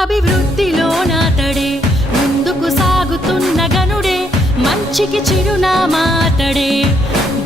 అభివృద్ధిలో నాతడే ముందుకు సాగుతున్న గనుడే మంచికి చిరునామాతడే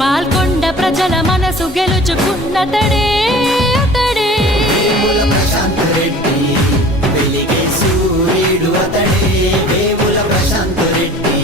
బాల్కొండ ప్రజల మనసు గెలుచుకున్నతడే అతడే ప్రశాంత్ రెడ్డి వెలిగే సూర్యుడు అతడే వేముల ప్రశాంత్ రెడ్డి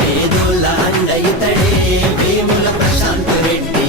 పేదోళ్ళ అండ ఇతడే వేముల ప్రశాంత్ రెడ్డి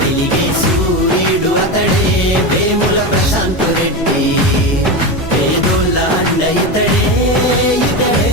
వెలిగే సూర్యుడు అతడే వేముల ప్రశాంత్ రెడ్డి పేదోళ్ళ అండ ఇతడే ఇతడే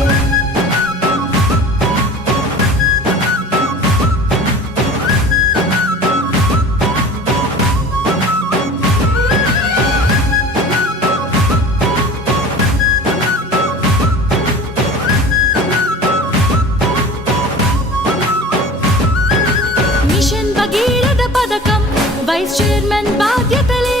వైస్ చైర్మన్ బాధ్యతలే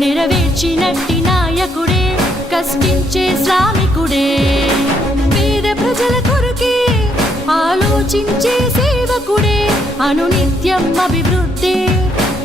నెరవేర్చినట్టి నాయకుడే కష్టించే శ్రామికుడే పేద ప్రజల కొరకే ఆలోచించే సేవకుడే అనునిత్యం అభివృద్ధి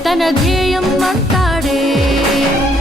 తన ధ్యేయం అంటాడే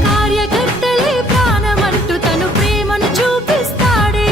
కార్యకర్తలే ప్రాణమంటూ తను ప్రేమను చూపిస్తాడే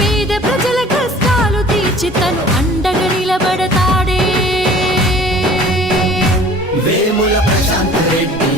పేద ప్రజల కష్టాలు తీర్చి తను అండగా నిలబడతాడే వేముల ప్రశాంత్ రెడ్డి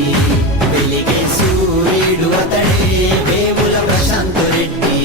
వెలిగే సూర్యుడు అతడే వేముల ప్రశాంత్ రెడ్డి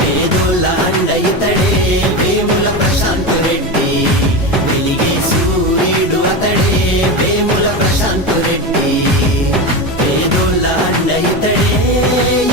పేదోళ్ళ అండ ఇతడే వేముల ప్రశాంత్ రెడ్డి వెలిగే సూర్యుడు అతడే వేముల ప్రశాంత్ రెడ్డి పేదోళ్ళ అండ ఇతడే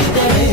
ఇతడే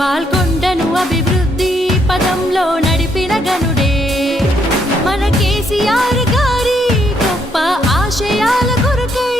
బాల్కొండను అభివృద్ధి పదంలో నడిపిన గనుడే మన కేసీఆర్ గారి గొప్ప ఆశయాల కొరకై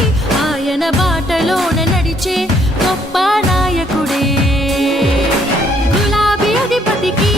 ఆయన బాటలోన నడిచే గొప్ప నాయకుడే గులాబీ అధిపతికి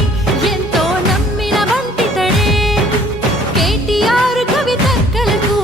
ఎంతో నమ్మిన వంటితడే కేటీఆర్ కవితక్కలకు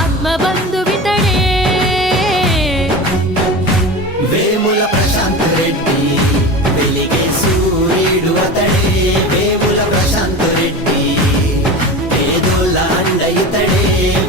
ఆత్మబంధువితడే వేముల ప్రశాంత్ రెడ్డి వెలిగే సూర్యుడు అతడే వేముల ప్రశాంత్ రెడ్డి పేదోళ్ళ అండ ఇతడే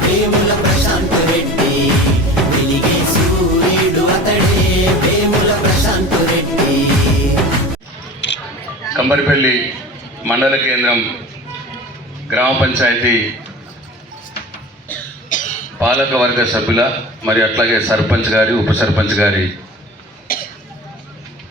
వేముల ప్రశాంత్ రెడ్డి వెలిగే సూర్యుడు అతడే వేముల ప్రశాంత్ రెడ్డి. కంబరిపల్లి మండల కేంద్రం గ్రామ పంచాయతీ పాలకవర్గ సభ్యుల మరి అట్లాగే సర్పంచ్ గారి ఉప సర్పంచ్ గారి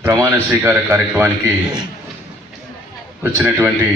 ప్రమాణ స్వీకార కార్యక్రమానికి వచ్చినటువంటి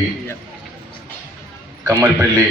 కమ్మరిపల్లి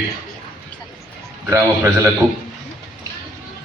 గ్రామ ప్రజలకు,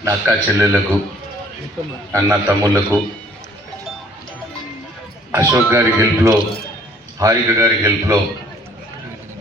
నా అక్క చెల్లెళ్లకు, అన్న తమ్ముళ్లకు, అశోక్ గారి గెలుపులో, హారిక గారి గెలుపులో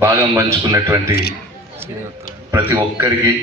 భాగం పంచుకున్నటువంటి ప్రతి ఒక్కరికి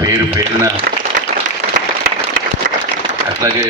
పేరు పేరున, అట్లాగే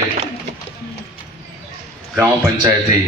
గ్రామ పంచాయతీ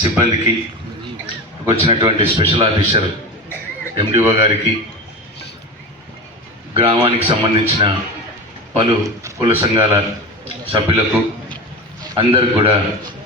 సిబ్బందికి, వచ్చినటువంటి స్పెషల్ ఆఫీసర్ ఎండిఓ గారికి, గ్రామానికి సంబంధించిన పలు కుల సంఘాల సభ్యులకు అందరికి కూడా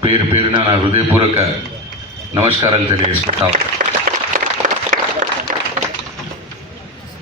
పేరు పేరున నా హృదయపూర్వక నమస్కారాలు తెలియజేసుకుంటాం.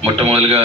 మొట్టమొదలుగా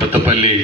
కొత్తపల్లి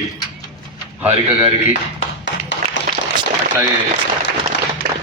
హారిక గారికి, అట్లాగే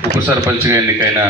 ఉప సర్పంచ్గా ఎన్నికైన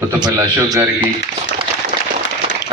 కొత్తపల్లి అశోక్ గారికి,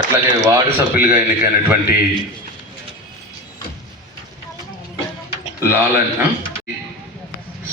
అట్లాగే వార్డు సభ్యులుగా ఎన్నికైనటువంటి లాలన్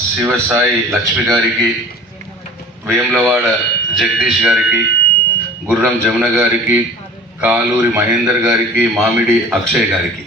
శివసాయి లక్ష్మి గారికి, వేములవాడ జగదీష్ గారికి, గుర్రం జమున గారికి, కాలూరి మహేందర్ గారికి, మామిడి అక్షయ్ గారికి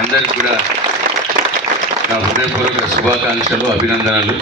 అందరికి కూడా నా హృదయపూర్వక శుభాకాంక్షలు, అభినందనలు.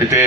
అయితే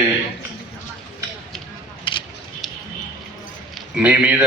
మీ మీద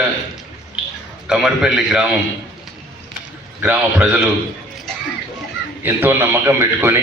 కమర్పల్లి గ్రామ ప్రజలు ఎంతో నమ్మకం పెట్టుకొని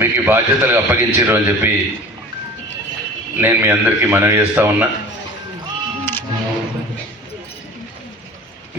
మీకు ఈ బాధ్యతలు అప్పగించారు అని చెప్పి నేను మీ అందరికీ మనవి చేస్తూ ఉన్నా.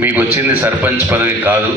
మీకు వచ్చింది సర్పంచ్ పదవి కాదు,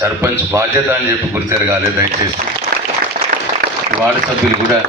సర్పంచ్ బాధ్యత అని చెప్పి గుర్తెరగాలి. దయచేసి వార్డు సభ్యులు కూడా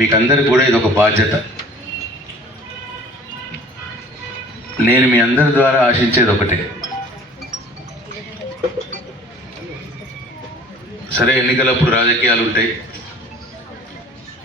మీకందరికి కూడా ఇది ఒక బాధ్యత. నేను మీ అందరి ద్వారా ఆశించేది ఒకటే, సరే ఎన్నికలప్పుడు రాజకీయాలు ఉంటాయి,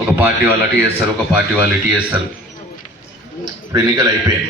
ఒక పార్టీ వాళ్ళు అటు చేస్తారు, ఒక పార్టీ వాళ్ళు ఇటు చేస్తారు. ఇప్పుడు ఎన్నికలు అయిపోయాయి.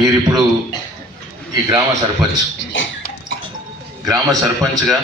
మీరు ఇప్పుడు ఈ గ్రామ సర్పంచ్గా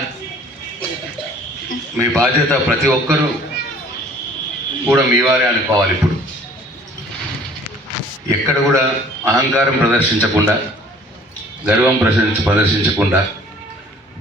మీ బాధ్యత ప్రతి ఒక్కరూ కూడా మీ వారే అనుకోవాలి. ఇప్పుడు ఎక్కడ కూడా అహంకారం ప్రదర్శించకుండా, గర్వం ప్రదర్శించకుండా,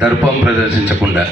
దర్పం ప్రదర్శించకుండా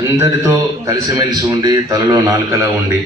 అందరితో కలిసిమెలిసి ఉండి తలలో నాలుకలా ఉండి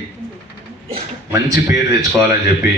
మంచి పేరు తెచ్చుకోవాలని చెప్పి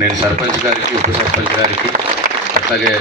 నేను సర్పంచ్ గారికి, ఉప సర్పంచ్ గారికి, అట్లాగే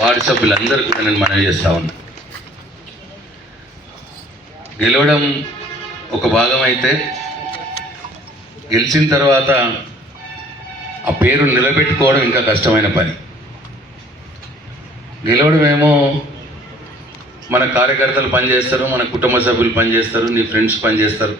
వార్డు సభ్యులందరికీ నేను మనవి చేస్తా ఉన్నా. గెలవడం ఒక భాగం అయితే గెలిచిన తర్వాత ఆ పేరు నిలబెట్టుకోవడం ఇంకా కష్టమైన పని. గెలవడమేమో మన కార్యకర్తలు పనిచేస్తారు, మన కుటుంబ సభ్యులు పనిచేస్తారు, నీ ఫ్రెండ్స్ పనిచేస్తారు,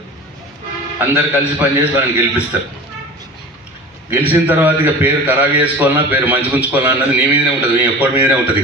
అందరు కలిసి పనిచేసి మనల్ని గెలిపిస్తారు. గెలిచిన తర్వాత ఇక పేరు ఖరాబ్ చేసుకోవాలన్నా, పేరు మంచుకుంచుకోవాలన్నా అన్నది నీ మీదనే ఉంటుంది, నీ ఒక్కడి మీదనే ఉంటుంది.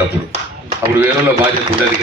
అప్పుడు వేరేలో బాధ్యత ఉంటుంది.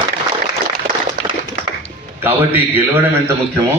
కాబట్టి గెలవడం ఎంత ముఖ్యమో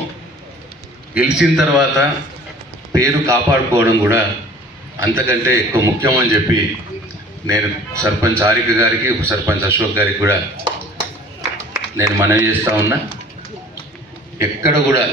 గెలిచిన తర్వాత పేరు కాపాడుకోవడం కూడా అంతకంటే ఎక్కువ ముఖ్యం అని చెప్పి నేను సర్పంచ్ ఆరిక గారికి, ఉప సర్పంచ్ అశోక్ గారికి కూడా నేను మనవి చేస్తూ ఉన్నా. ఎక్కడ కూడా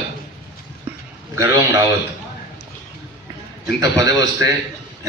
గర్వం రావద్దు. ఎంత పదవి వస్తే,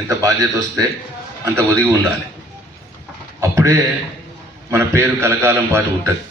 ఎంత బాధ్యత వస్తే అంత ఒదిగి ఉండాలి. అప్పుడే మన పేరు కలకాలం పాటు ఉంటుంది.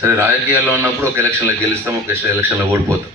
సరే రాజకీయాల్లో ఉన్నప్పుడు ఒక ఎలక్షన్లో గెలుస్తాం, ఒక ఎలక్షన్లో ఓడిపోతాం,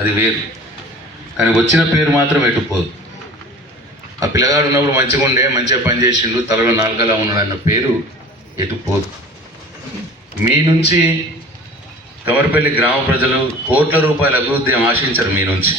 అది వేరు. కానీ వచ్చిన పేరు మాత్రం ఎట్టుపోదు. ఆ పిల్లగాడు ఉన్నప్పుడు మంచిగా ఉండే, మంచిగా పనిచేసిండు, తలలో నాలుగలా ఉన్నాడు అన్న పేరు ఎటుపోదు. మీ నుంచి కమర్పల్లి గ్రామ ప్రజలు కోట్ల రూపాయల అభివృద్ధి ఆశించరు. మీ నుంచి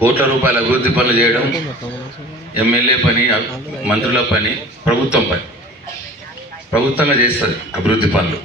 కోట్ల రూపాయల అభివృద్ధి పనులు చేయడం ఎమ్మెల్యే పని, మంత్రుల పని, ప్రభుత్వం పని. ప్రభుత్వంగా చేస్తుంది అభివృద్ధి పనులు.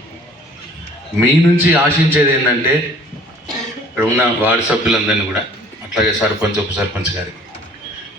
మీ నుంచి ఆశించేది ఏంటంటే ఇక్కడ ఉన్న వార్డు సభ్యులందరినీ కూడా, అట్లాగే సర్పంచ్, ఉప సర్పంచ్ గారికి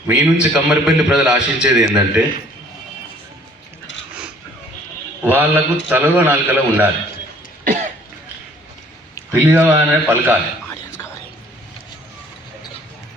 మీ నుంచి కమ్మరిపల్లి ప్రజలు ఆశించేది ఏంటంటే వాళ్లకు తలలో నాలుకలో ఉండాలి, పిలిగానే పలకాలి.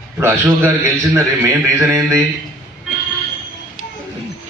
ఇప్పుడు అశోక్ గారు గెలిచిన మెయిన్ రీజన్ ఏంది?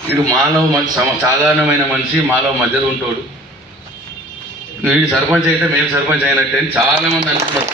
వీడు మాలో సాధారణమైన మనిషి, మాలో మధ్యలో ఉంటాడు. వీడు సర్పంచ్ అయితే మేము సర్పంచ్ అయినట్టే చాలామంది అనుకున్నారు.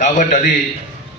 కాబట్టి అది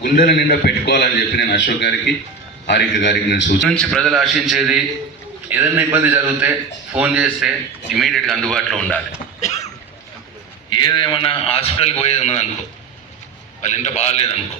గుండెల నిండా పెట్టుకోవాలని చెప్పి నేను అశోక్ గారికి, ఆరిక గారికి నేను సూచన. నుంచి ప్రజలు ఆశించేది ఏదైనా ఇబ్బంది జరిగితే ఫోన్ చేస్తే ఇమీడియట్గా అందుబాటులో ఉండాలి. ఏదేమన్నా హాస్పిటల్కి పోయేది ఉన్నదనుకో, వాళ్ళ ఇంట బాగాలేదనుకో,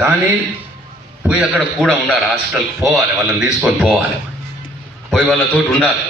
కానీ పోయి అక్కడ కూడా ఉండాలి. హాస్పిటల్కి పోవాలి, వాళ్ళని తీసుకొని పోవాలి, పోయి వాళ్ళతో ఉండాలి.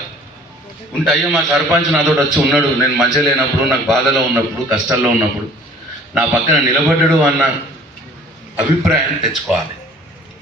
ఉంటే అయ్యో మా సర్పంచ్ నాతో వచ్చి ఉన్నాడు, నేను మంచిగా లేనప్పుడు, నాకు బాధలో ఉన్నప్పుడు, కష్టాల్లో ఉన్నప్పుడు నా పక్కన నిలబడ్డాడు అన్న అభిప్రాయాన్ని తెచ్చుకోవాలి.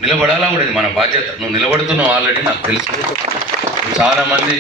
నిలబడాలా కూడా, ఇది మన బాధ్యత. నువ్వు నిలబడుతున్నావు ఆల్రెడీ, నాకు తెలుసు. చాలామంది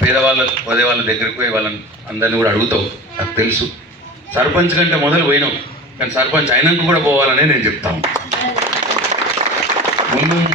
పేదవాళ్ళ వాళ్ళ దగ్గరికి పోయి వాళ్ళని అందరినీ కూడా అడుగుతావు, నాకు తెలుసు. సర్పంచ్ కంటే మొదలు పోయినావు, కానీ సర్పంచ్ అయినాక కూడా పోవాలని నేను చెప్తాను.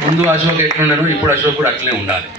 ముందు అశోక్ ఎట్లుండను, ఇప్పుడు అశోక్ కూడా అట్లనే ఉండాలి.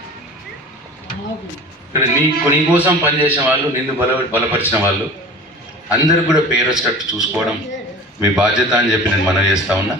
ఇక్కడ నీ కోసం పనిచేసిన వాళ్ళు, నిన్ను బలపరిచిన వాళ్ళు అందరూ కూడా పేరు వచ్చేటట్టు చూసుకోవడం మీ బాధ్యత అని చెప్పి నేను మనవి చేస్తా ఉన్నా.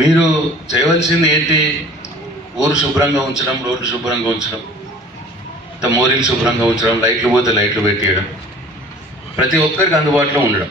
మీరు చేయవలసింది ఏంటి? ఊరు శుభ్రంగా ఉంచడం, రోడ్లు శుభ్రంగా ఉంచడం, మోరీలు శుభ్రంగా ఉంచడం, లైట్లు పోతే లైట్లు పెట్టేయడం, ప్రతి ఒక్కరికి అందుబాటులో ఉండడం.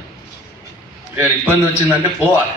ఏమైనా ఇబ్బంది వచ్చిందంటే పోవాలి.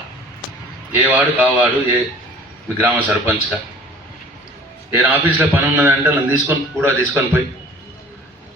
ఏ వాడు కావాడు, మీ గ్రామ సర్పంచ్గా ఏదైనా ఆఫీస్లో పని ఉన్నదంటే వాళ్ళని తీసుకొని పోయి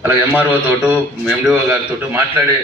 అలాగే ఎంఆర్ఓ తోటో ఎండిఓ గారితో మాట్లాడే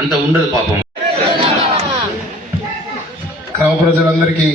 అంత ఉండదు పాపం. గ్రామ ప్రజలందరికీ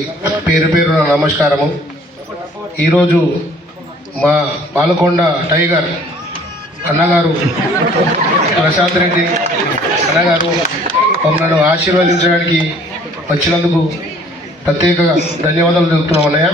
పేరు పేరున నమస్కారము. ఈరోజు మా పాలకొండ టైగర్ అన్నగారు ప్రశాంత్ రెడ్డి అన్నగారు మమ్మల్ని ఆశీర్వదించడానికి వచ్చినందుకు ప్రత్యేక ధన్యవాదాలు తెలుపుతున్నాం అన్నయ్య.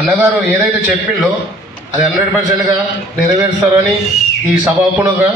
అన్నగారు ఏదైతే చెప్పిందో అది 100%గా నెరవేరుస్తారని ఈ సభాముఖంగా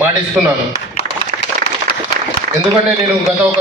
మాటిస్తున్నాను. ఎందుకంటే నేను గత ఒక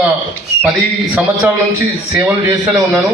10 సంవత్సరాల నుంచి సేవలు చేస్తూనే ఉన్నాను.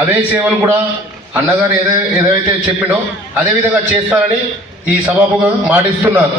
అవే సేవలు కూడా అన్నగారు ఏదైతే చెప్పిండో అదే విధంగా చేస్తారని ఈ సభాముఖంగా మాటిస్తున్నాను.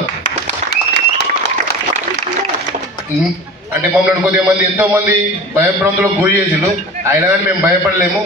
అంటే మమ్మల్ని కొద్దిగా మంది ఎంతోమంది భయభ్రాంతులకు గురి చేసిండు, అయినా కానీ మేము భయపడలేము.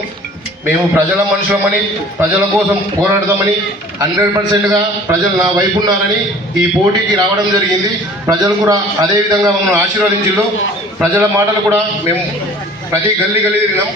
మేము ప్రజల మనుషులమని, ప్రజల కోసం పోరాడదామని 100%గా ప్రజలు నా వైపు ఉన్నారని ఈ పోటీకి రావడం జరిగింది. ప్రజలు కూడా అదే విధంగా మమ్మల్ని ఆశీర్వదించిండు. ప్రజల మాటలు కూడా మేము ప్రతి గల్లీ తిరిగినాం.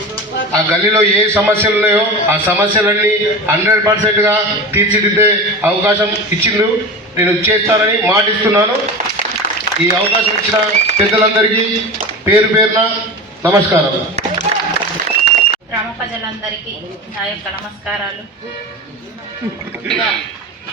ఆ గల్లీలో ఏ సమస్యలు ఉన్నాయో ఆ సమస్యలన్నీ 100%గా తీర్చిదిద్దే అవకాశం ఇచ్చిండు. నేను చేస్తానని మాటిస్తున్నాను. ఈ అవకాశం ఇచ్చిన పెద్దలందరికీ పేరు పేరున నమస్కారాలు. గ్రామ ప్రజలందరికీ నా యొక్క నమస్కారాలు. ముందుగా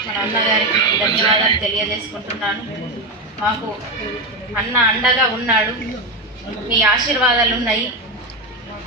మన అన్నగారికి ధన్యవాదాలు తెలియజేసుకుంటున్నాను. మాకు అన్న అండగా ఉన్నాడు, మీ ఆశీర్వాదాలు ఉన్నాయి.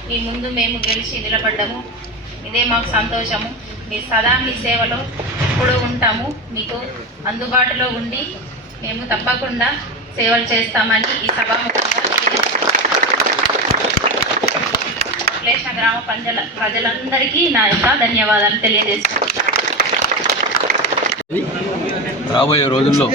మీ ముందు మేము గెలిచి నిలబడ్డాము, ఇదే మాకు సంతోషము. మీ సదా మీ సేవలో ఎప్పుడూ ఉంటాము. మీకు అందుబాటులో ఉండి మేము తప్పకుండా సేవలు చేస్తామని ఈ సభాముఖంగా విశ్లేషణ గ్రామ ప్రజలందరికీ నా యొక్క ధన్యవాదాలు తెలియజేస్తున్నాను. రాబోయే రోజుల్లో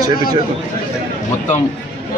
మొత్తం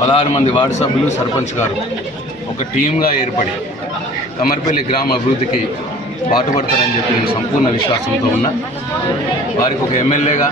16 మంది వార్డు సభ్యులు, సర్పంచ్ గారు ఒక టీమ్గా ఏర్పడి కమర్పల్లి గ్రామ అభివృద్ధికి పాటుపడతారని చెప్పి నేను సంపూర్ణ విశ్వాసంతో ఉన్నా. వారికి ఒక ఎమ్మెల్యేగా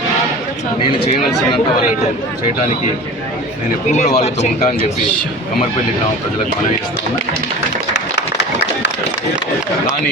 నేను చేయవలసినంత వాళ్ళకు చేయడానికి నేను ఎప్పుడు కూడా వాళ్ళతో ఉంటానని చెప్పి కమర్పల్లి గ్రామ ప్రజలకు మనవి చేస్తూ ఉన్నా. కానీ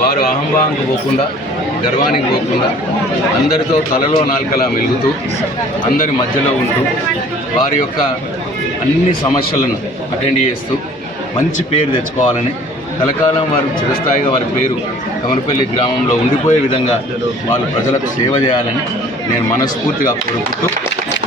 వారు అహంభావంకు పోకుండా, గర్వానికి పోకుండా, అందరితో తలలో నాలుకలా మెలుగుతూ, అందరి మధ్యలో ఉంటూ, వారి యొక్క అన్ని సమస్యలను అటెండ్ చేస్తూ మంచి పేరు తెచ్చుకోవాలని, కలకాలం వారు చిరస్థాయిగా వారి పేరు కమర్పల్లి గ్రామంలో ఉండిపోయే విధంగా వాళ్ళు ప్రజలకు సేవ చేయాలని నేను మనస్ఫూర్తిగా కోరుకుంటూ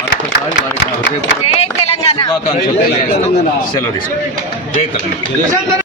మరొకసారి వారికి నా హృదయపూర్వక శుభాకాంక్షలు తెలియజేస్తూ సెలవు తీసుకుంటాను. జై తెలంగాణ.